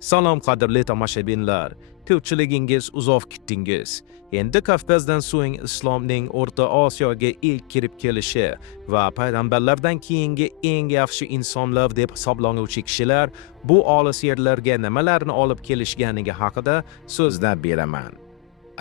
Salom qadrli tomoshabinlar, ko'pchiligingiz uzoq kutdingiz. Endi Kavkazdan so'ng islomning O'rta Osiyoga ilk kirib kelishi va payg'ambarlardan keyingi eng yaxshi insonlar deb hisoblanuvchi kishilar bu olis yerlarga nimalarni olib kelishganligi haqida so'zlab beraman.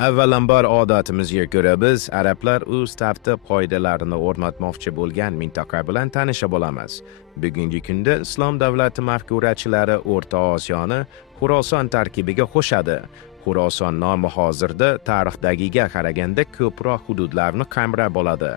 Avvalambor odatimizga ko'ra biz arablar o'z tartib qoidalarini o'rnatmoqchi bo'lgan mintaqa bilan tanisha olamiz. Bugungi kunda islom davlati mafkurachilari O'rta Osiyoni Xuroson tarkibiga qo'shadi. Xuroson nomi hozirda tarixdagiga qaraganda ko'proq hududlarni qamrab oladi.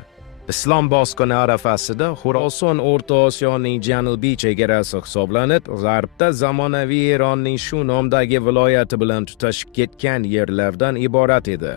Islom bosqini arafasida Xuroson O'rta Osiyoning janubiy chegarasi hisoblanib, g'arbda zamonaviy Eronning shu nomdagi viloyati bilan tutashib ketgan yerlardan iborat edi.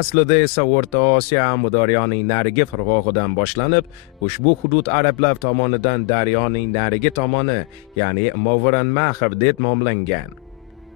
Aslida esa O'rta Osiyo Amudaryoning narigi qirg'og'idan boshlanib, ushbu hudud arablar tomonidan daryoning narigi tomoni, ya'ni Movarannahr deb nomlangan.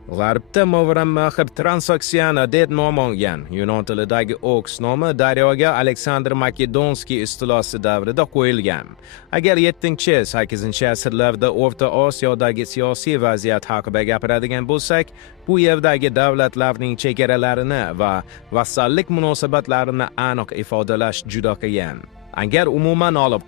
G'arbda Movarannahr Transoksiana deb nom olgan. Yunon tilidagi Oks nomi daryoga Aleksandr Makedonskiy istilosi davrida qo'yilgan. Agar 7-8 asrlarda O'rta Osiyodagi siyosiy vaziyat haqida gapiradigan bo'lsak, bu yerdagi davlatlarning chegaralarini va vassallik munosabatlarini aniq ifodalash juda qiyin. Agar umuman olib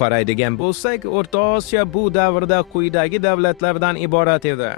qaraydigan bo'lsak, O'rta Osiyo bu davrda quyidagi davlatlardan iborat edi.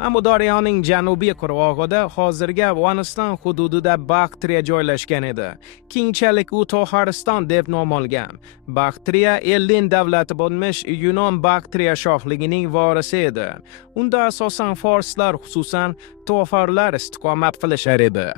Amudaryoning janubiy qirg'og'ida hozirgi Afg'oniston hududida Baktriya joylashgan edi. Keyinchalik u Tohariston deb nom olgan. Baktriya Ellin davlati bo'lmish Yunon Baktriya shohligining vorisi edi. Unda asosan forslar, xususan tofarlar istiqomat qilishar edi.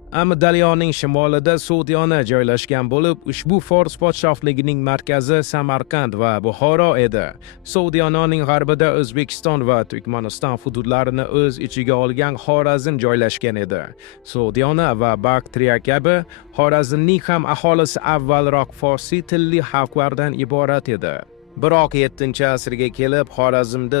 Amudaryoning shimolida Sudiyona joylashgan bo'lib, ushbu Fors podshohligining markazi Samarqand va Buxoro edi. Sudiyonaning g'arbida O'zbekiston va Turkmaniston hududlarini o'z ichiga olgan Xorazm joylashgan edi. Sudiyona va Baktriya kabi Xorazmning ham aholisi avvalroq forsiy tilli xalqlardan iborat edi. Biroq 7-asrga kelib Xorazmda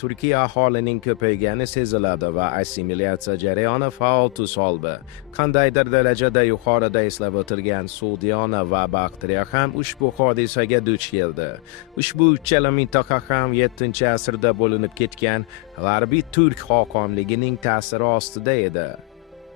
turkiy aholining ko'paygani seziladi va assimilyatsiya jarayoni faol tus oldi. Qandaydir darajada yuqorida eslab o'tilgan Sudiyona va Baktriya ham ushbu hodisaga duch keldi. Ushbu uchala mintaqa ham 7-asrda bo'linib ketgan g'arbiy turk xoqonligining ta'siri ostida edi.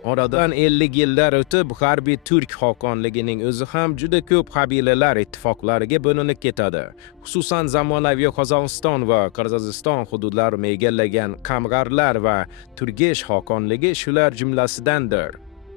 Oradan 50 yillar o'tib, g'arbiy turk xoqonligining o'zi ham juda ko'p qabilalar ittifoqlariga bo'linib ketadi. Xususan zamonaviy Qozog'iston va Qirg'iziston hududlarini egallagan Qamg'arlar va Turgesh xoqonligi shular jumlasidandir.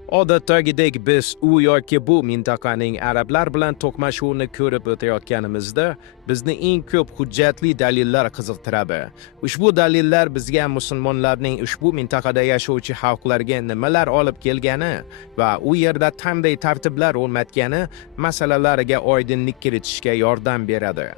Odatdagidek biz u yoki bu mintaqaning arablar bilan to'qnashuvini ko'rib o'tayotganimizda bizni eng ko'p hujjatli dalillar qiziqtiradi. Ushbu dalillar bizga musulmonlarning ushbu mintaqada yashovchi xalqlarga nimalar olib kelgani va u yerda qanday tartiblar o'rnatgani masalalariga oydinlik kiritishga yordam beradi.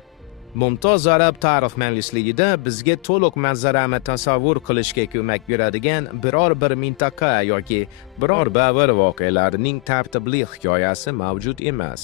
Mumtoz arab tarixmanligida bizga to'liq manzarani tasavvur qilishga ko'mak beradigan biror bir mintaqa yoki biror davr voqealarining tartibli hikoyasi mavjud emas.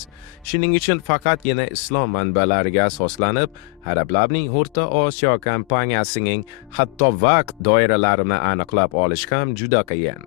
Shuning uchun faqatgina islom manbalariga asoslanib, arablarning O'rta Osiyo kampaniyasining hatto vaqt doiralarini aniqlab olish ham juda qiyin.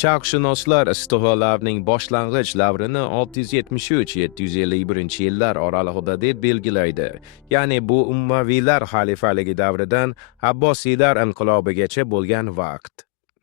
Sharqshunoslar istiholarning boshlang'ich davrini 673-751 yillar oralig'ida deb belgilaydi. Ya'ni bu Ummaviylar xalifaligi davridan Abbosiylar inqilobigacha bo'lgan vaqt.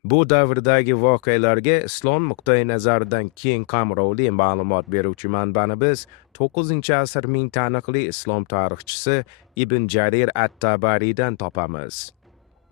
Bu davrdagi voqealarga islom nuqtai nazaridan keng qamrovli ma'lumot beruvchi manbamiz 9-asrning taniqli islom tarixchisi Ibn Jarir at-Tabariydan topamiz.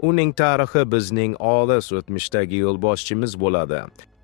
Uning tarixi bizning olis o'tmishdagi yo'lboshchimiz bo'ladi.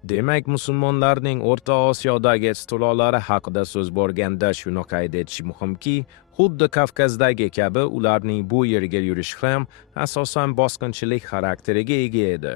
Demak, musulmonlarning O'rta Osiyodagi istilolari haqida so'z borganda shuni qayd etish muhimki, xuddi Kavkazdagi kabi ularning bu yerga yurishi ham asosan bosqinchilik xarakteriga ega edi.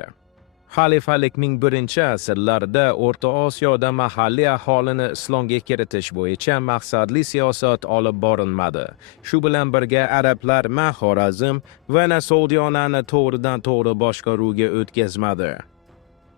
Xalifalikning 1-asrlarida O'rta Osiyoda mahalliy aholini islomga kiritish bo'yicha maqsadli siyosat olib borilmadi. Shu bilan birga arablar Xorazm va Sudiyonani to'g'ridan-to'g'ri boshqaruvga o'tkazmadi.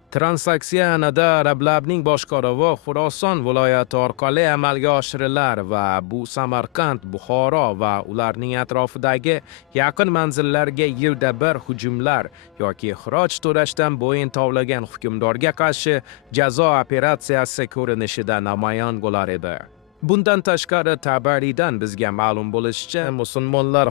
Transaksiyanada arablarning boshqaruvi Xuroson viloyati orqali amalga oshirilar va bu Samarqand, Buxoro va ularning atrofidagi yaqin manzillarga yilda bir hujumlar yoki xiroj to'lashdan bo'yin tovlagan hukmdorga qarshi jazo operatsiyasi ko'rinishida namoyon bo'lar edi. Bundan tashqari Tabaridan bizga ma'lum bo'lishicha, musulmonlar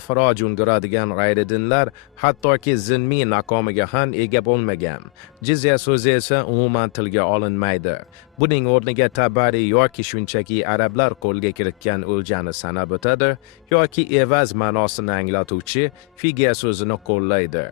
farojun ko'radigan g'ayri dinlar hattoki zilmiy maqomiga ham ega bo'lmagan. Jizya so'zi esa umuman tilga olinmaydi. Buning o'rniga Tabari yoki shunchaki arablar qo'lga kiritgan o'ljani sanab o'tadi, yoki evaz ma'nosini anglatuvchi figya so'zini qo'llaydi.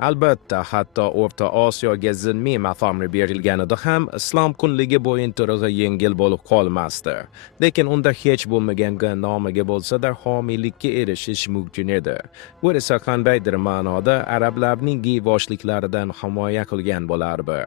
Albatta, hatto O'rta Osiyoga zilmiy maqomni berilganida ham islom kunligi bo'yin-turig'i yengil bo'lib qolmasdi. Lekin unda hech bo'lmaganga nomiga bo'lsa-da homiylikka erishish mumkin edi. Bu esa qandaydir ma'noda arablarning g'iyvoshliklaridan himoya qilgan bo'lardi.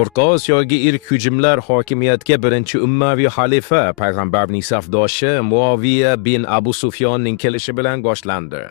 O'rta Osiyoga ilk hujumlar hokimiyatga birinchi ummaviy xalifa, payg'ambarning safdoshi Muaviya bin Abu Sufyonning kelishi bilan boshlandi.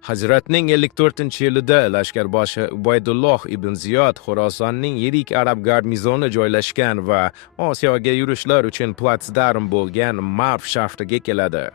Hazratning 54-yilida lashkarboshi Ubaydulloh ibn Ziyod Xorasonning yirik arab garnizoni joylashgan va Osiyoga yurishlar uchun platsdarm bo'lgan Marv shahriga keladi.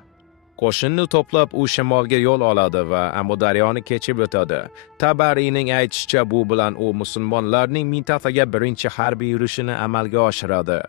Qo'shinni to'plab u shimolga yo'l oladi va Amudaryoni kechib o'tadi. Tabariyning aytishicha, bu bilan u musulmonlarning mintaqaga birinchi harbiy yurishini amalga oshiradi.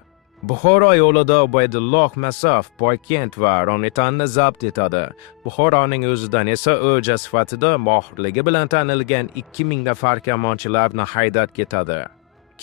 Buxoro yo'lida Ubaydulloh Masof, Poykent va Romitanni zabt etadi. Buxoroning o'zidan esa o'lja sifatida mohirligi bilan tanilgan 2000 nafar kamonchilarni haydab ketadi.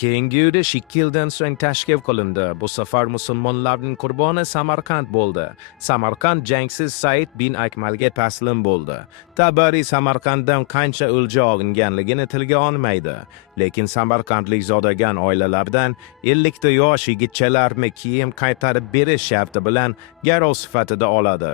Keyingi yurish 2 yildan so'ng tashkil qilindi. Bu safar musulmonlarning qurboni Samarqand bo'ldi. Samarqand jangsiz Said bin Akmalga taslim bo'ldi. Tabari Samarqanddan qancha o'lja olinganligini tilga olmaydi. Lekin samarqandlik zodagan oilalardan 50 ta yosh yigitchalarni kiyim qaytarib berish sharti bilan garov sifatida oladi.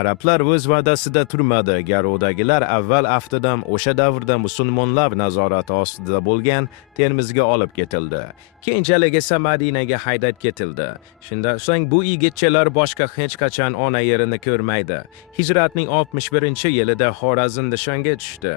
Arablar o'z va'dasida turmadi. Garovdagilar avval aftidan o'sha davrda musulmonlar nazorati ostida bo'lgan Termizga olib ketildi. Keyinchalik esa Madinaga haydab ketildi. Shundan so'ng bu yigitchalar boshqa hech qachon ona yerini ko'rmaydi. Hijratning 61-yilida Xorazm nishonga tushdi.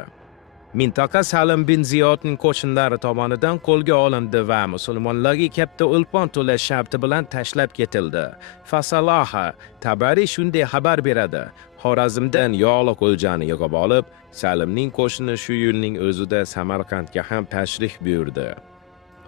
Mintaqa Salim bin Ziyodning qo'shinlari tomonidan qo'lga olindi va musulmonlarga katta o'lpon to'lash sharti bilan tashlab ketildi. Fasalaha Tabari shunday xabar beradi. Xorazmdan yog'liq o'ljani yig'ib olib, Salimning qo'shini shu yilning o'zida Samarqandga ham tashrif buyurdi.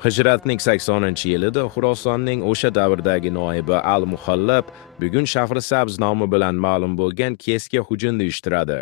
Hijratning 80-yilida Xorasonning o'sha davrdagi noibi Al-Muhallab bugun Shahrisabz nomi bilan ma'lum bo'lgan kesga hujumni uyushtiradi.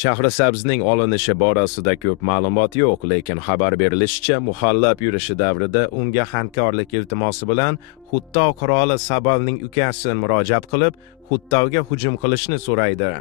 Shahrisabzning olinishi borasida ko'p ma'lumot yo'q, lekin xabar berilishicha, Muhallab yurishi davrida unga hamkorlik iltimosi bilan Xutto qiroli Sabalning ukasi murojaat qilib, Xuttoga hujum qilishni so'raydi.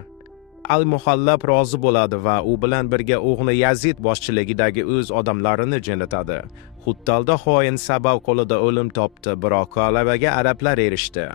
Al-Muhallab rozi bo'ladi va u bilan birga o'g'li Yazid boshchiligidagi o'z odamlarini jo'natadi. Xuttalda xoin Sabal qo'lida o'lim topdi, biroq g'alabaga arablar erishdi.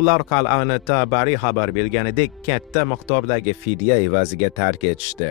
Ular qal'ani Tabari xabar berganidek katta miqdordagi fidya evaziga tark etishdi.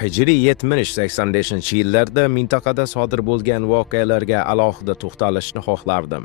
Hijriy 70-85-yillarda mintaqada sodir bo'lgan voqealarga alohida to'xtalishni xohlardim.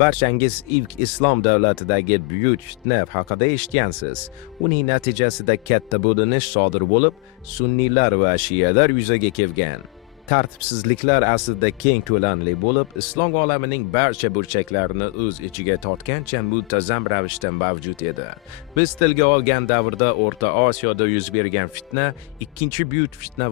Barchangiz ilk islom davlatidagi buyuk fitna haqida eshitgansiz. Uning natijasida katta bo'linish sodir bo'lib, sunniylar va shiyalar yuzaga kelgan. Tartibsizliklar aslida keng ko'lamli bo'lib, islom olamining barcha burchaklarini o'z ichiga tortgancha muntazam ravishda mavjud edi. Biz tilga olgan davrda O'rta Osiyoda yuz bergan fitna ikkinchi buyuk fitna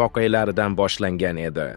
voqealaridan boshlangan edi.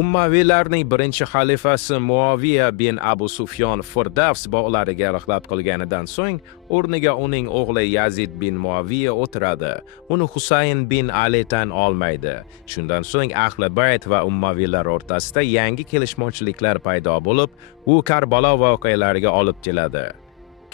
Ummaviylarning birinchi xalifasi Muaviya bin Abu Sufyon Firdavs bog'lariga rihlat qilganidan so'ng o'rniga uning o'g'li Yazid bin Muaviya o'tiradi. Uni Husayn bin Ali tan olmaydi. Shundan so'ng Ahli Bayt va Ummaviylar o'rtasida yangi kelishmovchiliklar paydo bo'lib, u Karbalo voqealariga olib keladi.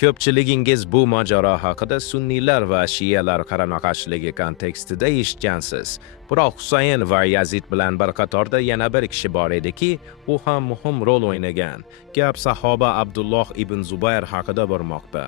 Ko'pchiligingiz bu mojaro haqida sunniylar va shiyalar qarindoshiligi kontekstida eshitgansiz. Biroq Husayn va Yazid bilan bir qatorda yana bir kishi bor ediki, u ham muhim rol o'ynagan. Gap sahoba Abdulloh ibn Zubayr haqida bormoqda.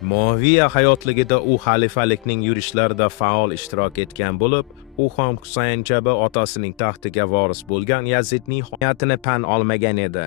Muaviya hayotligida u xalifalikning yurishlarida faol ishtirok etgan bo'lib, u ham Husayn kabi otasining taxtiga voris bo'lgan Yazidning hayotini tan olmagan edi.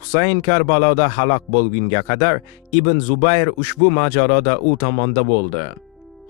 Husayn Karbaloda halok bo'lgunga qadar Ibn Zubayr ushbu mojaroda u tomonda bo'ldi.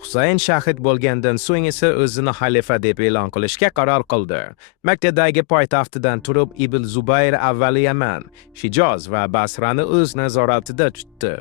Husayn shahid bo'lgandan so'ng esa o'zini xalifa deb e'lon qilishga qaror qildi. Makkadagi poytaxtidan turib Ibn Zubayr avvali Yaman, Shijoz va Basrani o'z nazoratida tutdi.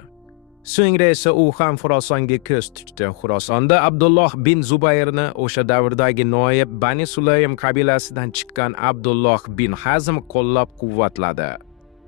So'ngra esa u ham Xorasonga ko'z tutdi. Xorasonda Abdulloh bin Zubayrni o'sha davrdagi noyib Bani Sulaym qabilasidan chiqqan Abdulloh bin Hazm qo'llab-quvvatladi.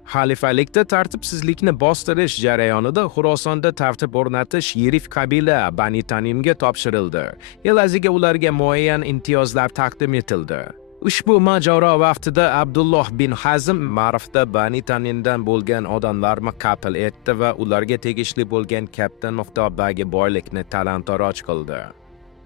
Xalifalikda tartibsizlikni bostirish jarayonida Xurosonda tartib o'rnatish yirik qabila Bani Tanimga topshirildi. Elaziga ularga muayyan imtiyozlar taqdim etildi. Ushbu mojaro vaqtida Abdulloh bin Hazm Ma'rifda Bani Tanimdan bo'lgan odamlarni qatl etdi va ularga tegishli bo'lgan katta miqdordagi boylikni talon-toroj qildi.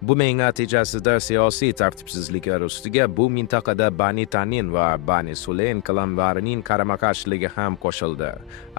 Buning natijasida siyosiy tartibsizliklar ustiga bu mintaqada Bani Tanin va Bani Sulaym qalamlarining qarama-qarshiligi ham qo'shildi.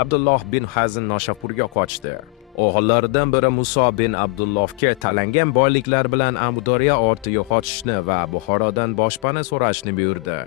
Abdulloh bin Hazm Noshapurga qochdi. O'g'illaridan biri Muso bin Abdullohga talangan boyliklar bilan Amudoriya ortiga qochishni va Buxorodan boshpana so'rashni buyurdi.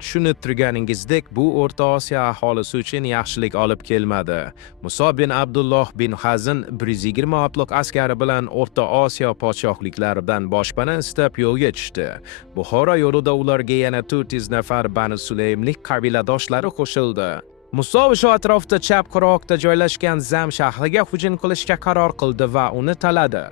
Tushunib turganingizdek, bu O'rta Osiyo aholisi uchun yaxshilik olib kelmadi. Muso bin Abdulloh bin Hazm 120 otliq askari bilan O'rta Osiyo podshohliklaridan boshpana istab yo'lga tushdi. Buxoro yo'lida ularga yana 400 nafar Bani Sulaymlik qabiladoshlari qo'shildi. Muso o'sha atrofda chap qirg'oqda joylashgan Zam shahriga hujum qilishga qaror qildi va uni taladi.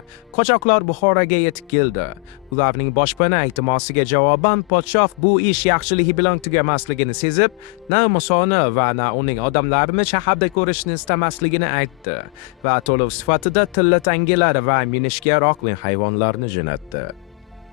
Qochoqlar Buxoroga yetib keldi. Ularning boshpana iltimosiga javoban podshoh bu ish yaxshiligi bilan tugamasligini sezib, na Musoni va na uning odamlarini shaharda ko'rishni istamasligini aytdi va to'lov sifatida tilla tangalar va minishga yaroqli hayvonlarni jo'natdi.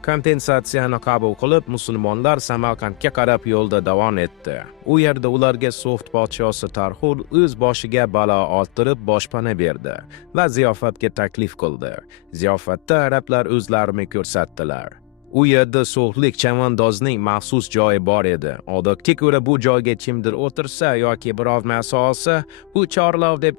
Kompensatsiyani qabul qilib, musulmonlar Samarqandga qarab yo'lda davom etdi. U yerda ularga So'g'd podshosi Tarxur o'z boshiga balo orttirib boshpana berdi va ziyofatga taklif qildi. Ziyofatda arablar o'zlarini ko'rsatdilar. U yerda so'g'dlik chavandozning maxsus joyi bor edi. Odatga ko'ra bu joyga kimdir o'tirsa yoki birov narsa olsa, u chorlov deb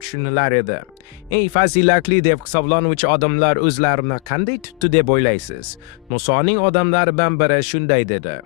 tushunilar edi. Eng fazilatli deb hisoblanuvchi odamlar o'zlarini qanday tutdi deb o'ylaysiz? Musoning odamlaridan biri shunday dedi: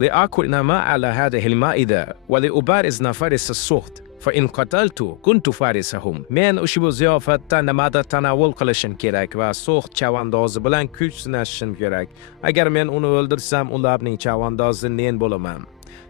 "Li'akulna ma'ala hadhihi al-ma'ida wa li'ubariz nafaris as-suht." فَإِنْ قَتَلْتُ كُنْتُ فَارِسَهُمْ. Men ushbu ziyofatda nimadir tanovul qilishim kerak va So'g'd chavandozi bilan kuch sinashim kerak. Agar men uni o'ldirsam, ularning chavandozi men bo'laman.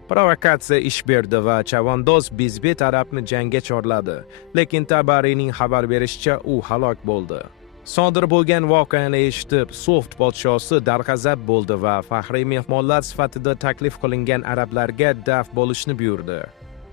Provokatsiya ish berdi va chavandoz Bizbet arabni jangga chorladi. Lekin Tabarining xabar berishicha, u halok bo'ldi. Sodir bo'lgan voqeani eshitib, So'g'd podshosi darg'azab bo'ldi va faxriy mehmonlar sifatida taklif qilingan arablarga daf bo'lishni buyurdi.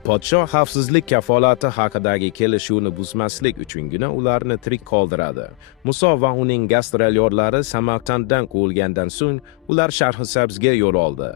Podshoh xavfsizlik kafolati haqidagi kelishuvni buzmaslik uchungina ularni tirik qoldiradi. Muso va uning gastrolyorlari Samarqanddan quvilgandan so'ng ular Sharhisabzga yo'l oldi.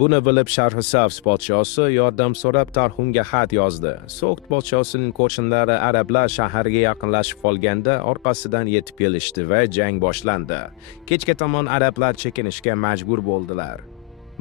Buni bilib Sharhisabz podshosi yordam so'rab Tarxunga xat yozdi. So'g'd podshosining qo'shinlari arablar shaharga yaqinlashib qolganda orqasidan yetib kelishdi va jang boshlandi. Kechga tomon arablar chekinishga majbur bo'ldilar.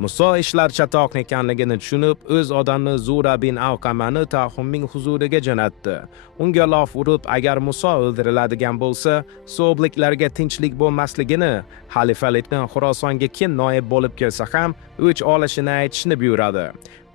Muso ishlar chatoq ekanligini tushunib, o'z odamni Zura bin Alqamani Tarxunning huzuriga jo'natdi. Unga lof urib, agar Muso o'ldiriladigan bo'lsa, so'g'dliklarga tinchlik bo'lmasligini, xalifalikdan Xurosonga kim noib bo'lib kelsa ham o'ch olishini aytishni buyuradi.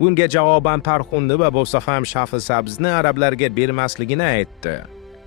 Bunga javoban Tarxun nima bo'lsa ham Sharhisabzni arablarga bermasligini aytdi.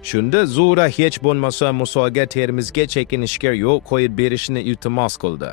Shunda Zura hech bo'lmasa Musoga Termizga chekinishga yo'l qo'yib berishni iltimos qildi.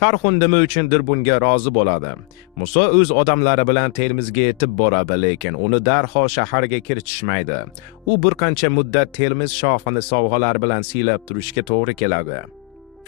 Tarxun nima uchundir bunga rozi bo'ladi. Muso o'z odamlari bilan Termizga yetib boradi, lekin uni darhol shaharga kiritishmaydi. U bir qancha muddat Termiz shohini sovg'alar bilan siylab turishga to'g'ri keladi.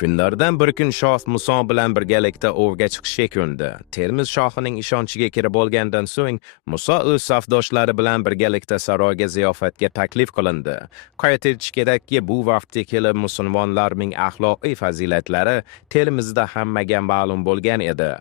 Kunlardan bir kun shoh Muso bilan birgalikda ovga chiqishga ko'ndi. Termiz shohining ishonchiga kirib olgandan so'ng Muso o'z safdoshlari bilan birgalikda saroyga ziyofatga taklif qilindi. Qayd etish kerakki, bu vaqtga kelib musulmonlarning axloqiy fazilatlari Termizda hammaga ma'lum bo'lgan edi.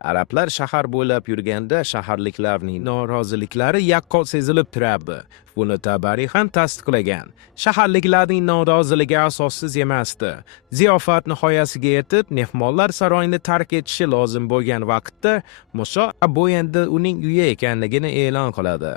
Arablar shahar bo'ylab yurganda shaharliklarning noroziliklari yaqqol sezilib turardi. Buni Tabari ham tasdiqlagan. Shaharliklarning noroziligi asossiz emasdi. Ziyofat nihoyasiga yetib, mehmonlar saroyni tark etishi lozim bo'lgan vaqtda Muso bu endi uning uyi ekanligini e'lon qiladi.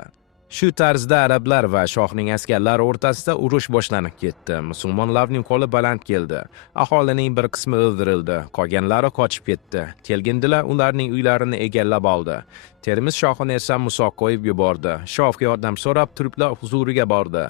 Shu tarzda arablar va shohning askarlari o'rtasida urush boshlanib ketdi. Musulmonlarning qo'li baland keldi. Aholining bir qismi o'ldirildi, qolganlari qochib ketdi. Kelgindilar ularning uylarini egallab oldi. Termiz shohini esa Muso qo'yib yubordi. Shoh yordam so'rab turklar huzuriga bordi.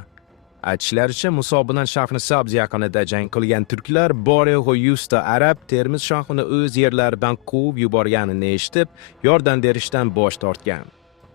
Aytishlaricha, Muso bilan Sharhisabz yaqinida jang qilgan turklar Borego Yusta arab Termiz shohini o'z yerlaridan quvib yuborganini eshitib, yordam berishdan bosh tortgan.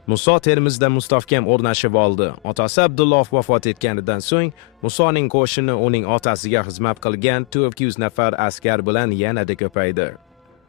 Muso Termizda mustahkam o'rnashib oldi. Otasi Abdulloh vafot etganidan so'ng Musoning qo'shini uning otasiga xizmat qilgan 400 nafar askar bilan yanada ko'paydi.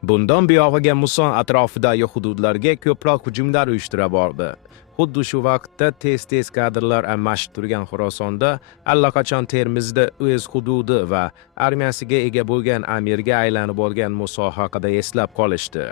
Bundan buyog'iga Muso atrofidagi hududlarga ko'proq hujumlar uyushtira bordi. Xuddi shu vaqtda tez kadrlar almashib turgan Xorasonda allaqachon Termizda o'z hududi va armiyasiga ega bo'lgan amirga aylanib olgan Muso haqida eslab qolishdi.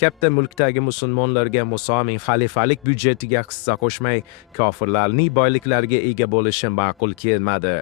Katta mulkdagi musulmonlarga Musoning xalifalik byudjetiga hissa qo'shmay, kofirlarning boyliklariga ega bo'lishi ma'qul kelmadi.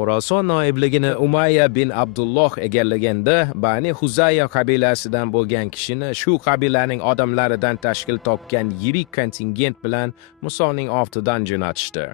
Xorason noibligini Umayya bin Abdulloh egallaganda, Bani Huzayya qabilasidan bo'lgan kishini shu qabilaning odamlaridan tashkil topgan yirik kontingent bilan Musoning ortidan jo'natishdi.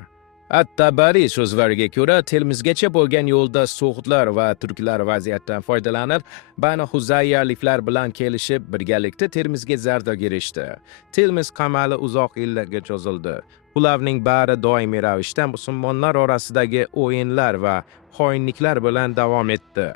At-Tabari so'zlariga ko'ra, Termizgacha bo'lgan yo'lda so'g'dlar va turklar vaziyatdan foydalanib, Bani Huzayyaliklar bilan kelishib, birgalikda Termizga zarda girishdi. Termiz qamali uzoq yillarga cho'zildi. Ularning bari doimiy ravishda musulmonlar orasidagi o'yinlar va xoinliklar bilan davom etdi.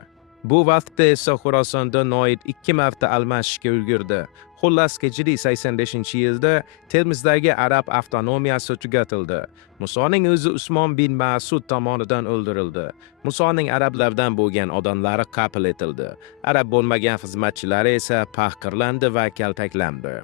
Bu vaqtda esa Xorasonda Noid 2 marta almashishga ulgurdi. Xullas, Hijriy 85-yilda Termizdagi arab avtonomiyasi tugatildi. Musoning o'zi Usmon bin Mas'ud tomonidan o'ldirildi. Musoning arablardan bo'lgan odamlari qatl etildi. Arab bo'lmagan xizmatchilari esa tahqirlandi va kaltaklandi.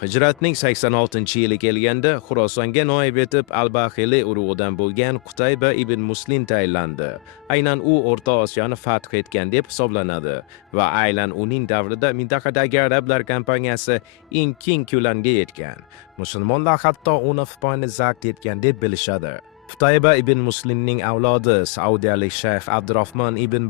Hijratning 86-yili kelganda Xorasonga noib etib Al-Bahili urug'idan bo'lgan Qutayba ibn Muslim tayinlandi. Aynan u O'rta Osiyoni fath etgan deb hisoblanadi va aynan uning davrida mintaqadagi arablar kompaniyasi eng keng ko'lamga yetgan. Musulmonlar hatto uni Xitoyni zabt etgan deb bilishadi. Qutayba ibn Muslimning avlodi saudiyalik shayx Abdurahmon ibn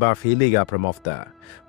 Bahili gapirmoqda.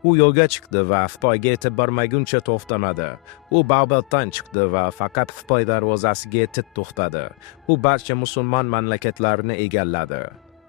U yo'lga chiqdi va Xitoyga yetib bormaguncha to'xtamadi. U Bag'doddan chiqdi va faqat Xitoy darvozasiga yetib to'xtadi. U barcha musulmon mamlakatlarini egalladi.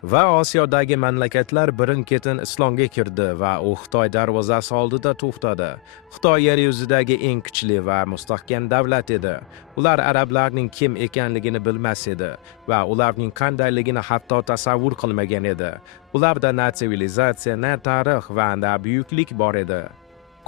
Va Osiyodagi mamlakatlar birin-ketin islomga kirdi va u Xitoy darvozasi oldida to'xtadi. Xitoy yer yuzidagi eng kuchli va mustahkam davlat edi. Ular arablarning kim ekanligini bilmas edi va ularning qandayligini hatto tasavvur qilmagan edi. Ularda na sivilizatsiya, na tarix va na buyuklik bor edi.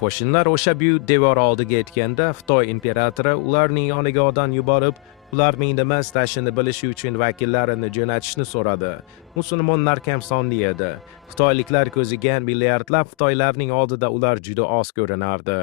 Qo'shinlar o'sha buyuk devor oldiga yetganda, Xitoy imperatori ularning yoniga odam yuborib, ularning nima istashini bilish uchun vakillarini jo'natishni so'radi. Musulmonlar kam sonli edi. Xitoyliklar ko'ziga milliardlab Xitoylarning oldida ular juda oz ko'rinardi.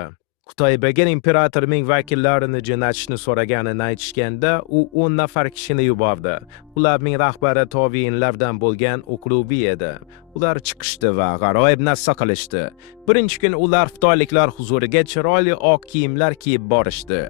Xitoybaga imperatorning vakillarini jo'natishni so'raganini aytishganda, u 10 nafar kishini yubordi. Ularning rahbari tobiinlardan bo'lgan Uqrubi edi. Ular chiqishdi va g'aroyib narsa qilishdi. Birinchi kun ular xitoyliklar huzuriga chiroyli oq kiyimlar kiyib borishdi.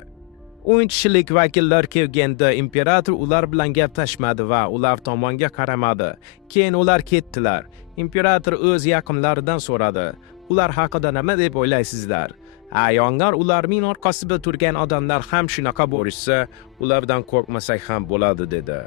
10 kishilik vakillar kelganda imperator ular bilan gaplashmadi va ular tomonga qaramadi. Keyin ular ketdilar. Imperator o'z yaqinlaridan so'radi: "Ular haqida nima deb o'ylaysizlar?" Ayonlar ularning orqasida turgan odamlar ham shunaqa bo'lsa, ulardan qo'rqmasak ham bo'ladi dedi.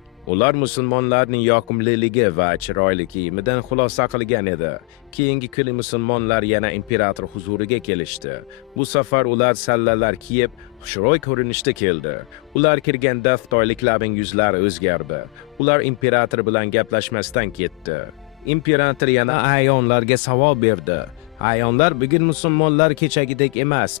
Ular musulmonlarning yoqimliligi va chiroyli kiyimidan xulosa qilgan edi. Keyingi kuni musulmonlar yana imperator huzuriga kelishdi. Bu safar ular sallalar kiyib, xushro'y ko'rinishda keldi. Ular kirganda xitoyliklarning yuzlari o'zgardi. Ular imperator bilan gaplashmasdan ketdi. Imperator yana ayonlarga savol berdi. Ayonlar bugun musulmonlar kechagidek emas,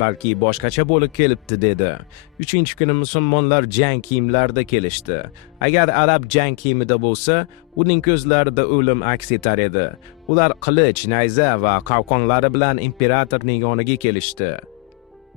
balki boshqacha bo'lib kelibdi dedi. 3-kuni musulmonlar jang kiyimlarida kelishdi. Agar arab jang kiyimida bo'lsa, uning ko'zlarida o'lim aks etar edi. Ular qilich, nayza va qalqonlari bilan imperatorning yoniga kelishdi.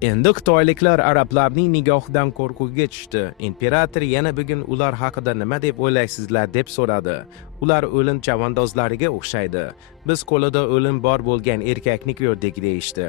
Endi xitoyliklar arablarning nigohidan qo'rquvga tushdi. Imperator yana bugun ular haqida nima deb o'ylaysizlar deb so'radi. Ular o'lim chavandozlariga o'xshaydi. Biz qo'lida o'lim bor bo'lgan erkakni ko'rdik deyishdi.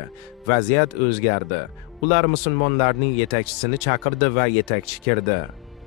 Vaziyat o'zgardi. Ular musulmonlarning yetakchisini chaqirdi va yetakchi kirdi.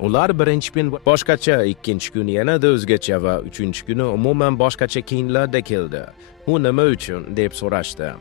Ular birinchi kun boshqacha, ikkinchi kun yanada o'zgacha va uchinchi kuni umuman boshqacha kiyimlarda keldi. U nima uchun deb so'rashdi.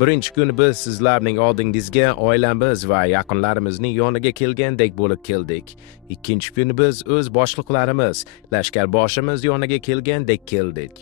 Birinchi kun biz sizlarning oldingizga oilamiz va yaqinlarimizning yoniga kelgandek bo'lib keldik. Ikkinchi kun biz o'z boshliqlarimiz, lashkarboshimiz yoniga kelgandek keldik.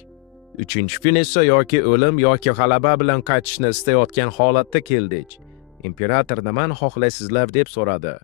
Uchinchi kun esa yoki o'lim yoki g'alaba bilan qaytishni istayotgan holatda keldik. Imperator nimani xohlaysizlar deb so'radi.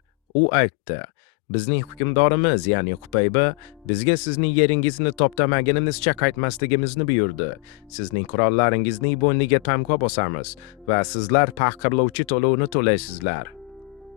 U aytdi: "Bizning hukmdorimiz, ya'ni Qutayba, bizga sizning yeringizni toptamaganimizcha qaytmasligimizni buyurdi. Sizning qurollaringizning bo'yniga tamqo bosamiz va sizlar tahqirlovchi to'lovni to'laysizlar."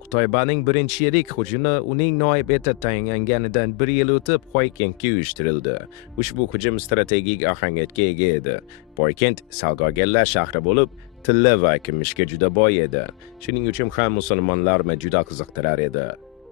Qutaybaning birinchi yirik hujumi uning noib etib tayinlanganidan 1 yil o'tib Poykentga uyushtirildi. Ushbu hujum strategik ahamiyatga ega edi. Poykent savdogarlar shahri bo'lib, tilla va kumushga juda boy edi. Shuning uchun ham musulmonlarni juda qiziqtirar edi.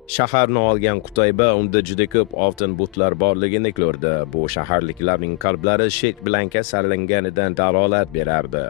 Shaharni olgan Qutayba unda juda ko'p oltin butlar borligini ko'rdi. Bu shaharliklarning qalblari shirk bilan kasallanganidan dalolat berardi.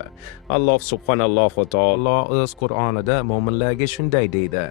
Alloh subhanallohu va taolo o'z Qur'onida mo'minlarga shunday deydi: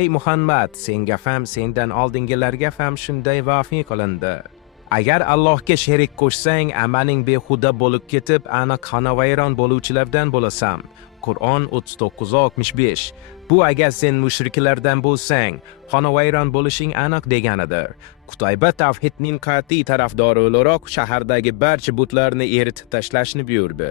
"Ey Muhammad, senga ham, sendan oldingilarga ham shunday va'da qilindi. Agar Allohga sherik qo'shsang, amaling behuda bo'lib ketib, aniq xonavayron bo'luvchilardan bo'lasan." Qur'on 39:65. Bu agar sen mushriklardan bo'lsang, xonavayron bo'lishing aniq deganidir. Qutayba tavhidning qat'iy tarafdori o'laroq shahardagi barcha butlarni eritib tashlashni buyurdi.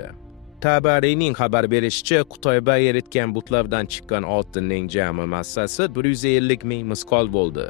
Tabariyning xabar berishicha, Qutayba eritgan butlardan chiqqan oltinning jami massasi 150 ming misqol bo'ldi.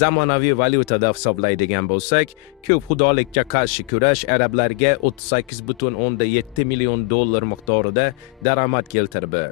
Zamonaviy valyutada hisoblaydigan bo'lsak, ko'p xudolikka qarshi kurash arablarga 38,7 million dollar miqdorida daromad keltirdi.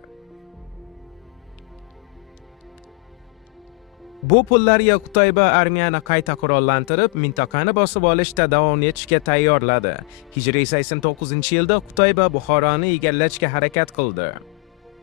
Bu pullarga Qutayba armiyani qayta qurollantirib, mintaqani bosib olishda davom etishga tayyorladi. Hijriy 89-yilda Qutayba Buxoroni egallashga harakat qildi.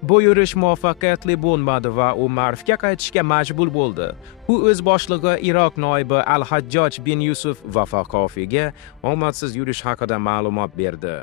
Bu yurish muvaffaqiyatli bo'lmadi va u Marvga qaytishga majbur bo'ldi. U o'z boshlig'i Iroq noibi Al-Hajjoj bin Yusuf Vafaqofiga omadsiz yurish haqida ma'lumot berdi.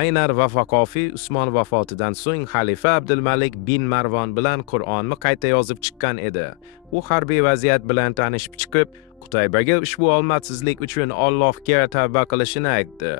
Aynar Vafaqofi Usmon vafotidan so'ng xalifa Abdulmalik bin Marvon bilan Qur'onni qayta yozib chiqqan edi. U harbiy vaziyat bilan tanishib chiqib, Qutaybaga ushbu omadsizlik uchun Allohga tavba qilishini aytdi.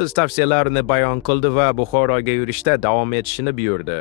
O'z tavsiyalarini bayon qildi va Buxoroga yurishda davom etishini buyurdi.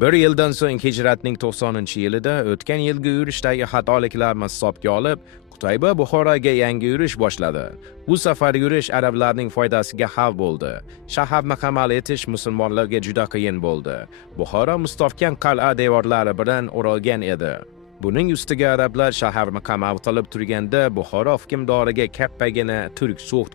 Bir yildan so'ng hijratning 90-yilida o'tgan yilgi yurishdagi xatoliklarni hisobga olib, Qutayba Buxoroga yangi yurish boshladi. Bu safar yurish arablarning foydasiga hal bo'ldi. Shaharni qamal etish musulmonlarga juda qiyin bo'ldi. Buxoro mustahkam qal'a devorlari bilan o'ralgan edi. Buning ustiga arablar shaharni qamal qilib turganda Buxoro hukmdoriga kappagina turk so'xt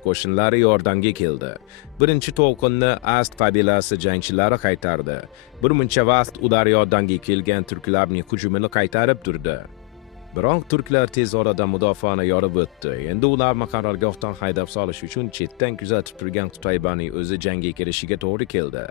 qo'shinlari yordamga keldi. Birinchi to'lqinni Ast qabilasi jangchilari qaytardi. Bir muncha vaqt ular yordamga kelgan turklarning hujumini qaytarib turdi. Biroq turklar tez orada mudofaani yorib o'tdi. Endi ularni qarorgohdan haydab solish uchun chetdan kuzatib turgan Qutaybaning o'zi jangga kirishiga to'g'ri keldi.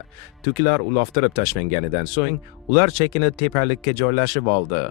Turklar uloqtirib tashlanganidan so'ng, ular chekinib tepalikka joylashib oldi.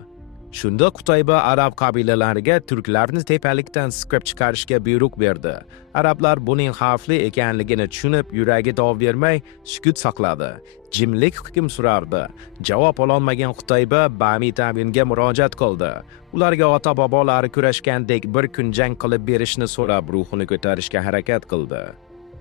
Shunda Qutayba arab qabilalariga turklarni tepalikdan siqib chiqarishga buyruq berdi. Arablar buning xavfli ekanligini tushunib, yuragi dov bermay sukut saqladi. Jimlik hukm surardi. Javob ololmagan Qutayba Bami Taminga murojaat qildi. Ularga ota-bobolari kurashgandek bir kun jang qilib berishni so'rab, ruhini ko'tarishga harakat qildi.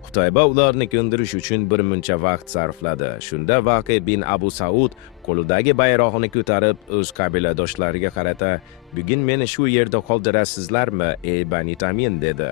Qutayba ularni ko'ndirish uchun bir muncha vaqt sarfladi. Shunda Vaqi bin Abu Saud qo'lidagi bayrog'ini ko'tarib o'z qabiladoshlariga qarata, "Bugun meni shu yerda qoldirasizlarmi, ey Bani Tamin?" dedi.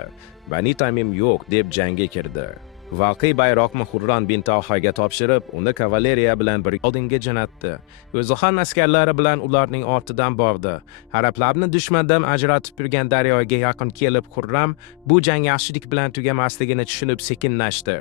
Bani Tamim yo'q deb jangga kirdi. Vaqi bayroqni Hurron bin Tawhaga topshirib, uni kavaleriya bilan bir oldinga jo'natdi. O'zi ham askarlari bilan ularning ortidan bordi. Arablarni dushmandan ajratib turgan daryoga yaqin kelib Hurram bu jang yaxshilik bilan tugamasligini tushunib sekinlashdi.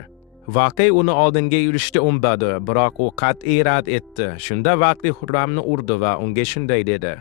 Vaqi uni oldinga yurishga undadi, biroq u qat'iy rad etdi. Shunda Vaqi Hurramni urdi va unga shunday dedi: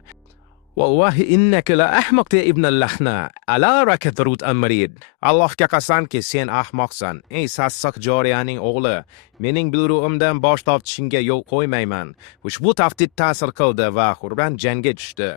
"Wallahi innaka la ahmaq ya ibn al-lahna, ala raka durud amrid." Allohga qasamki, sen ahmoqsan, ey sassiq joriyaning o'g'li. Mening buyruğimdan bosh tortishingga yo'l qo'ymayman. Ushbu tahdid ta'sir qildi va Hurram jangga tushdi.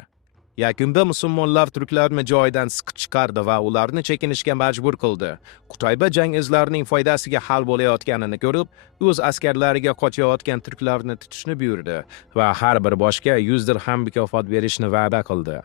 Yakunda musulmonlar turklarni joyidan siqib chiqardi va ularni chekinishga majbur qildi. Qutayba jang izlarining foydasiga hal bo'layotganini ko'rib, o'z askarlariga qochayotgan turklarni tutishni buyurdi va har bir boshga 100 dirham mukofot berishni va'da qildi.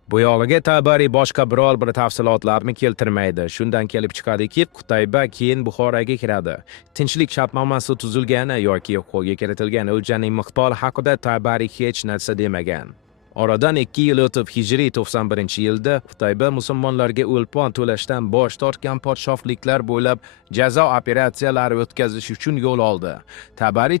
Bu yog'iga Tabari boshqa biror bir tafsilotlarni keltirmaydi. Shundan kelib chiqadiki, Qutayba keyin Buxoroga kiradi. Tinchlik shartnomasi tuzilgani yoki qo'lga kiritilgan o'ljaning miqdori haqida Tabari hech narsa demagan. Oradan 2 yil o'tib Hijriy 91-yilda Qutayba musulmonlarga o'lpon to'lashdan bosh tortgan podshohliklar bo'ylab jazo operatsiyalari o'tkazish uchun yo'l oldi. Tabari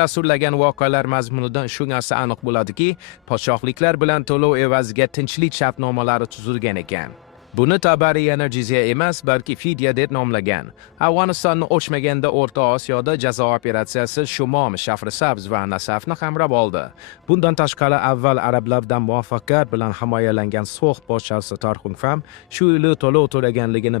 tasvirlagan voqealar mazmunidan shu narsa aniq bo'ladiki, podshohliklar bilan to'lov evaziga tinchlik shartnomalari tuzilgan ekan. Buni Tabari yana jizya emas, balki fidya deb nomlagan. Afg'onistonni ochmaganda O'rta Osiyoda jazo operatsiyasi Shumom, Shafrisabz va Nasafni qamrab oldi. Bundan tashqari avval arablardan muvaffaqiyat bilan himoyalangan So'x podshosi Tarxunfam shu yili to'lov to'laganligini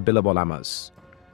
bilib olamiz.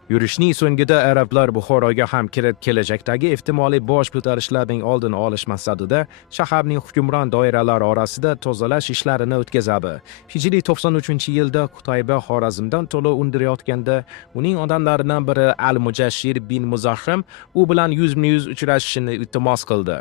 Yurishning so'ngida arablar Buxoroga ham kirib, kelajakdagi ehtimoliy bosh ko'tarishlarning oldini olish maqsadida shaharning hukmron doiralari orasida tozalash ishlarini o'tkazadi. Hijriy 93-yilda Qutayba Xorazmdan to'lov undirayotganda uning odamlaridan biri Al-Mujashshir bin Muzahhim u bilan yuzma-yuz uchrashishni iltimos qildi.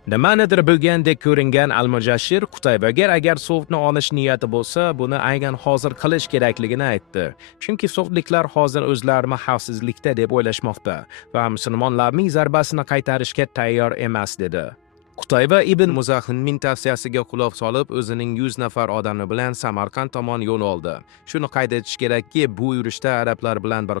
Nimanidir bilgandek ko'ringan Al-Mujashshir Qutaybaga agar sovutni olish niyati bo'lsa, buni aynan hozir qilish kerakligini aytdi. Chunki sovutliklar hozir o'zlarini xavfsizlikda deb o'ylashmoqda va musulmonlarning zarbasini qaytarishga tayyor emas dedi. Qutayba ibn Muzahhimning tavsiyasiga quloq solib, o'zining 100 nafar odami bilan Samarqand tomon yo'l oldi. Shuni qayd etish kerakki, bu yurishda arablar bilan bir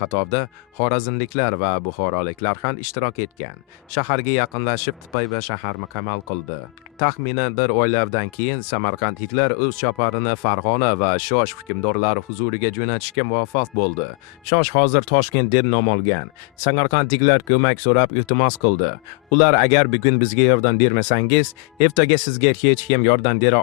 qatorda xorazmliklar va buxoroliklar ham ishtirok etgan. Shaharga yaqinlashib, Qutayba shaharni qamal qildi. Taxminan bir oylardan keyin Samarqandliklar o'z choparini Farg'ona va Shosh hukmdorlari huzuriga jo'natishga muvaffaq bo'ldi. Shosh hozir Toshkent deb nom olgan. Samarqandliklar ko'mak so'rab iltimos qildi. Ular agar bugun bizga yordam bermasangiz, ertaga sizga hech kim yordam bera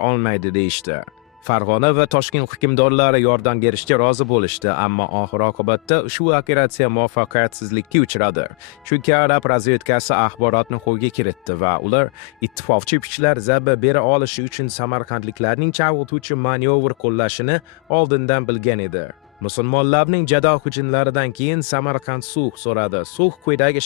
olmaydi deyishdi. Farg'ona va Toshkent hukmdorlari yordam berishga rozi bo'lishdi, ammo oxir-oqibatda ushbu operatsiya muvaffaqiyatsizlikka uchradi. Chunki arab razvedkasi axborotni qo'lga kiritdi va ular ittifoqchi kuchlar zarba bera olishi uchun samarqandliklarning chavutuvchi manyovr qo'llashini oldindan bilgan edi. Musulmonlarning jado hujumlaridan keyin Samarqand sulh so'radi. Sulh quyidagi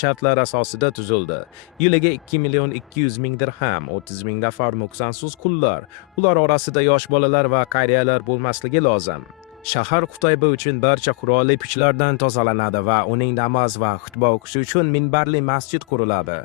shartlar asosida tuzildi. Yiliga 2.200.000 dirham, 30.000 nafar nuqsonsiz qullar, ular orasida yosh bolalar va qariyalar bo'lmasligi lozim. Shahar Qutayba uchun barcha qurolli kuchlardan tozalanadi va uning namoz va xutba o'qishi uchun minbarli masjid quriladi.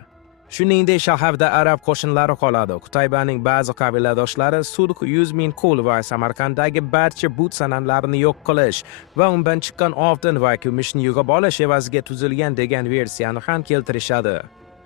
Shuningdek, shaharda arab qo'shinlari qoladi. Qutaybaning ba'zi qabiladoshlari sulh 100.000 qul va Samarqanddagi barcha but sanamlarini yo'q qilish va undan chiqqan oltin va kumushni yig'ib olish evaziga tuzilgan degan versiyani ham keltirishadi.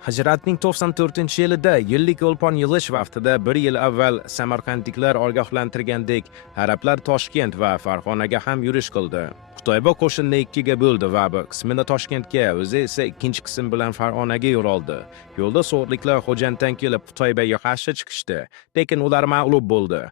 Hijratning 94-yilida yillik o'lpon yig'ish vaqtida 1 yil avval Samarqandliklar ogohlantirgandek, arablar Toshkent va Farg'onaga ham yurish qildi. Qutayba qo'shinni ikkiga bo'ldi va bir qismini Toshkentga, o'zi esa ikkinchi qism bilan Farg'onaga yo'l oldi. Yo'lda so'g'liklar Xo'janddan kelib Qutaybaga qarshi chiqishdi, lekin ular mag'lub bo'ldi.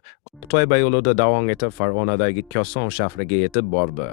Qutayba yo'lida davom etib Farg'onadagi Koson shahriga yetib bordi.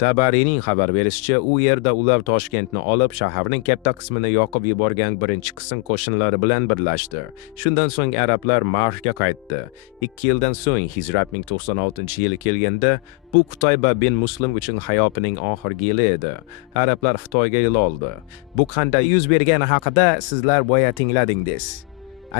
Tabarining xabar berishicha, u yerda ular Toshkentni olib, shaharning katta qismini yoqib yuborgan birinchi qism qo'shinlari bilan birlashdi. Shundan so'ng arablar marshga qaytdi. 2 yildan so'ng Hijratning 96-yili kelganda, bu Qutayba bin Muslim uchun hayotining oxirgi yili edi. Arablar Xitoyga yo'l oldi. Bu qanday yuz bergani haqida sizlar boya tingladingiz.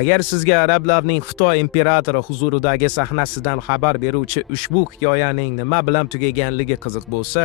Agar sizga arablarning Xitoy imperatori huzuridagi sahnasidan xabar beruvchi ushbu hikoyaning nima bilan tugaganligi qiziq bo'lsa,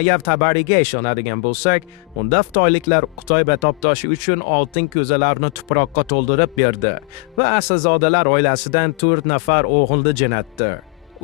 agar Tabariga ishonadigan bo'lsak, unda xitoyliklar Qutayba toptoshi uchun oltin ko'zalarni tuproqqa to'ldirib berdi va aslzodalar oilasidan 4 nafar o'g'ilni jo'natdi.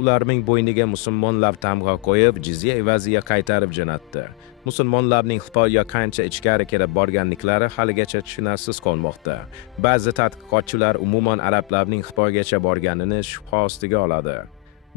Ularning bo'yniga musulmonlar tamg'a qo'yib, jizya evaziga qaytarib jo'natdi. Musulmonlarning Xitoyga qancha ichkari kirib borganliklari haligacha tushunarsiz qolmoqda. Ba'zi tadqiqotchilar umuman arablarning Xitoygacha borganini shubha ostiga oladi.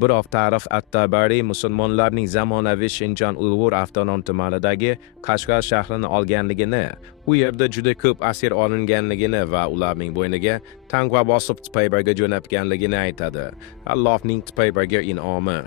Biroq tarix At-Tabari musulmonlarning zamonaviy Shinjon Uyg'ur avtonom tumanidagi Qashqar shahrini olganligini, u yerda juda ko'p asir olinganligini va ularning bo'yniga tangva bosib Qutaybaga jo'natganligini aytadi. Allohning Qutaybaga in'omi.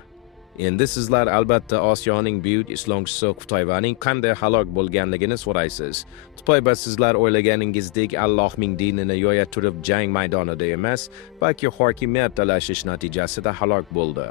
Endi sizlar albatta Osiyoning buyuk islomchisi Qutaybaning qanday halok bo'lganligini so'raysiz. Qutayba sizlar o'ylaganingizdek Allohning dinini yo'ya turib jang maydonida emas, balki hokimiyat talashish natijasida halok bo'ldi.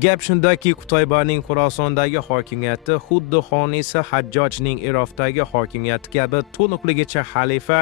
Gap shundaki, Qutaybaning Xorasondagi hokimiyati xuddi xonisi Hajjojning Iroqdagi hokimiyati kabi to'liqligicha xalifa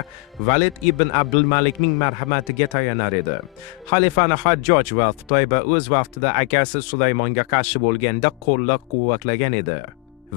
Valid ibn Abdulmalikning marhamatiga tayanar edi. Xalifani Hajjoj va Qutayba o'z vaqtida akasi Sulaymonga qarshi bo'lganda qo'llab-quvvatlagan edi.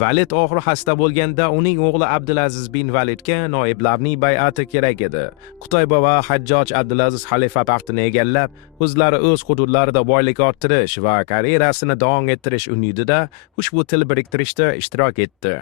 Valid oxir xasta bo'lganda uning o'g'li Abdulaziz bin Validga noiblarning bay'ati kerak edi. Qutayba va Hajjoj Abdulaziz xalifa taxtini egallab, o'zlari o'z hududlarida boylik orttirish va karyerasini davom ettirish umidida ushbu til biriktirishda ishtirok etdi.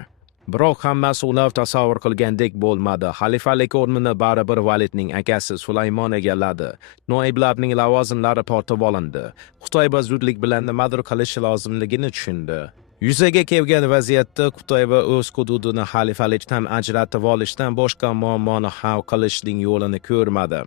Biroq hammasi ular tasavvur qilgandek bo'lmadi. Xalifalik o'rnini baribir Validning akasi Sulaymon egalladi. Noiblarning lavozimlari tortib olindi. Qutayba zudlik bilan nimadir qilishi lozimligini tushundi. Yuzaga kelgan vaziyatda Xitoy va o'z hududini xalifalikdan ajratib olishdan boshqa muammoni hal qilishning yo'lini ko'rmadi.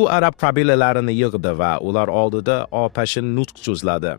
U arab qabilalarini yig'di va ular oldida opashin nutq so'zladi.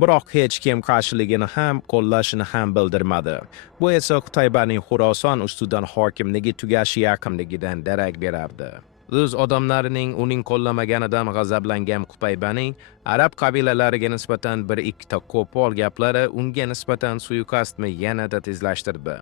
Biroq hech kim qarshiligini ham qo'llashini ham bildirmadi. Bu esa Xitoyning Xuroson ustidan hokimligi tugashi yaqinligidan darak berardi. O'z odamlarining uning qo'llamaganidan g'azablangan Qutaybaning arab qabilalariga nisbatan bir ikkita qo'pol gaplari unga nisbatan suiqasdni yanada tezlashtirdi.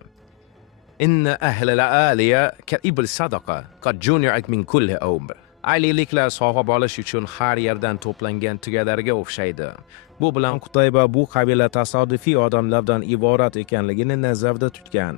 Inna ahlal aliya ka'ibl sadaqa qad juni'at min kulli umr. Ayliliklar sog'ib olish uchun har yerdan to'plangan tugalarga o'xshaydi. Bu bilan Qutayba bu qabila tasodifiy odamlardan iborat ekanligini nazarda tutgan.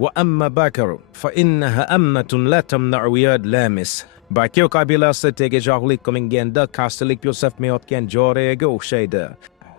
وأما بكر فإنها أمة لا تمنع وياد لامس. Bakir qabilasi tegajog'lik qilinganda qarshilik ko'rsatmayotgan joriyaga o'xshaydi.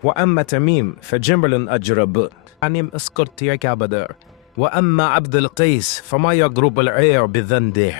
Va amma Tamim fajimlun ajrabun. Anim isqirtiya kabidir. Va amma Abdul Qays fama yaqrub al-ayr bizandih.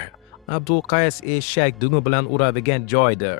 Abdul Qays eshak dungi bilan uradigan joydir.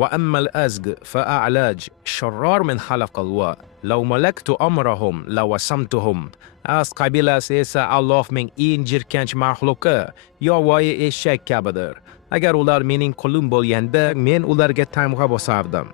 Va amma al-azg fa a'laj sharrar min halaq al-wa. Law malaktu amrahum law wasamtuhum. Az qabilasi esa Allohning eng jirkanch maxluqi, yovvoyi eshak kabidir. Agar ular mening qulim bo'lganda, men ularga tamg'a bosardim.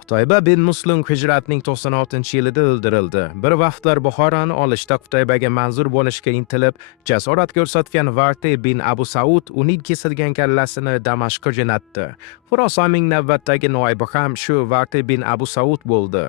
Qutayba bin Muslim hijratning 96-yilida o'ldirildi. Bir vaqtlar Buxoroni olishda Qutaybaga manzur bo'lishga intilib, jasorat ko'rsatgan Vartay bin Abu Saud uning kesilgan kallasini Damashqqa jo'natdi. Xurosonning navbatdagi noibi ham shu Vartay bin Abu Saud bo'ldi.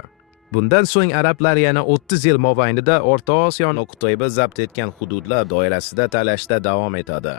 Bundan so'ng arablar yana 30 yil mobaynida O'rta Osiyoni Qutayba zabt etgan hududlar doirasida talashda davom etadi.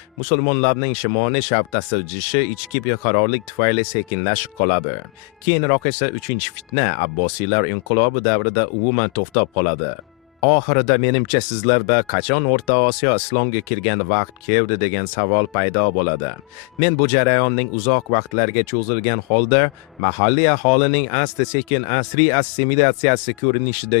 Musulmonlarning shimoliy sharqda siljishi ichki beqarorlik tufayli sekinlashib qoladi. Keyinroq esa 3-fitna Abbosiylar inqilobi davrida umuman to'xtab qoladi. Oxirida menimcha sizlarda qachon O'rta Osiyo islomga kirgan vaqt keldi degan savol paydo bo'ladi. Men bu jarayonning uzoq vaqtlarga cho'zilgan holda mahalliy aholining asta-sekin asriy assimilyatsiyasi ko'rinishida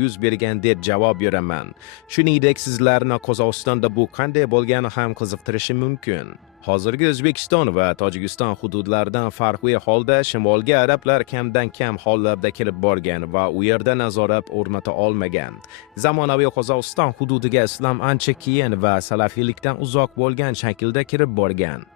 yuz bergan deb javob beraman. Shuningdek, sizlarni Qozog'istonda bu qanday bo'lgani ham qiziqtirishi mumkin. Hozirgi O'zbekiston va Tojikiston hududlaridan farqli holda shimolga arablar kamdan kam hollarda kirib borgan va u yerda nazorat o'rnata olmagan. Zamonaviy Qozog'iston hududiga islom ancha keyin va salafiylikdan uzoq bo'lgan shaklda kirib borgan.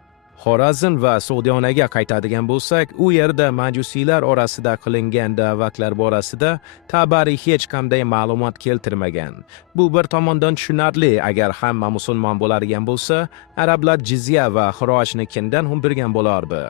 Xorazm va Sug'diyonaga qaytadigan bo'lsak, u yerda majusiylar orasida qilingan da'vatlar borasida Tabari hech qanday ma'lumot keltirmagan. Bu bir tomondan tushunarli, agar hamma musulmon bo'ladigan bo'lsa, arablar jizya va xirojni kimdan undirgan bo'lardi.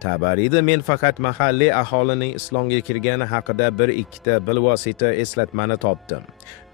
Tabarida men faqat mahalliy aholining islomga kirgani haqida bir ikkita bilvosita eslatmani topdim.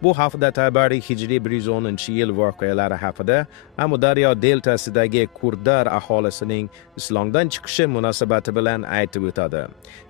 Bu hafta Tabari hijriy 110-yil voqealari haqida Amudaryo deltasidagi kurdlar aholisining islomdan chiqishi munosabati bilan aytib o'tadi.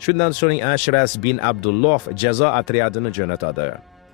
Shundan so'ng Ashras bin Abdulloh jazo otryadini jo'natadi.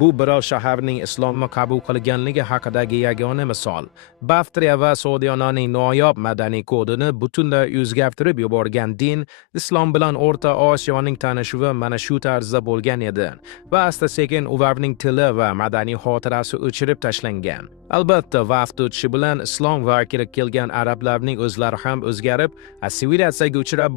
Bu biror shaharning islomni qabul qilganligi haqidagi yagona misol. Bavtriya va Sogdiyonaning noyob madaniy kodini butunlay o'zgartirib yuborgan din islom bilan O'rta Osiyoning tanishuvi mana shu tarzda bo'lgan edi va asta-sekin ularning tili va madaniy xotirasi o'chirib tashlangan. Albatta, vaqt o'tishi bilan islom vakili kelgan arablarning o'zlari ham o'zgarib, assimilyatsiyaga uchrab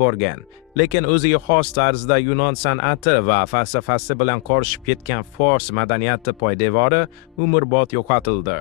borgan. Lekin o'ziga xos tarzda Yunon san'ati va falsafasi bilan qorishib ketgan Fors madaniyati poydevori umrbod yo'qotildi.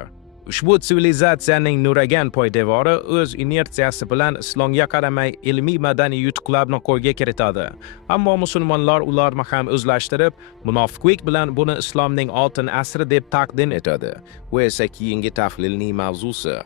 Ushbu sivilizatsiyaning nuragan poydevori o'z inertsiyasi bilan islomga qaramay ilmiy madaniy yutuqlarni qo'lga kiritadi. Ammo musulmonlar ularni ham o'zlashtirib, munofiqlik bilan buni islomning oltin asri deb taqdim etadi. Bu esa keyingi tahlilning mavzusi.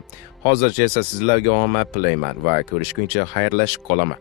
Hozircha esa sizlarga omad tilayman va ko'rishguncha xayrlashib qolaman.